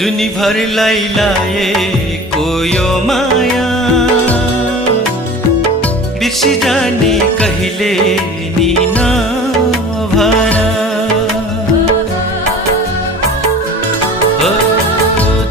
जुनीभरलाई लाएको यो माया बिर्सी जाने कहिले नि नभन।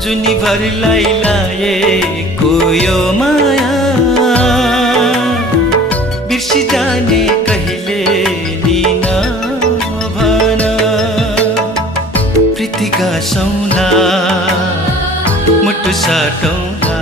जुनीभरलाई लाएको यो माया बिर्सी जाने कहिले नि नभन। प्रीतिका सौला मुटु साटौँला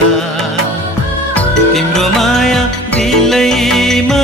तिम्रो माया दिलैमा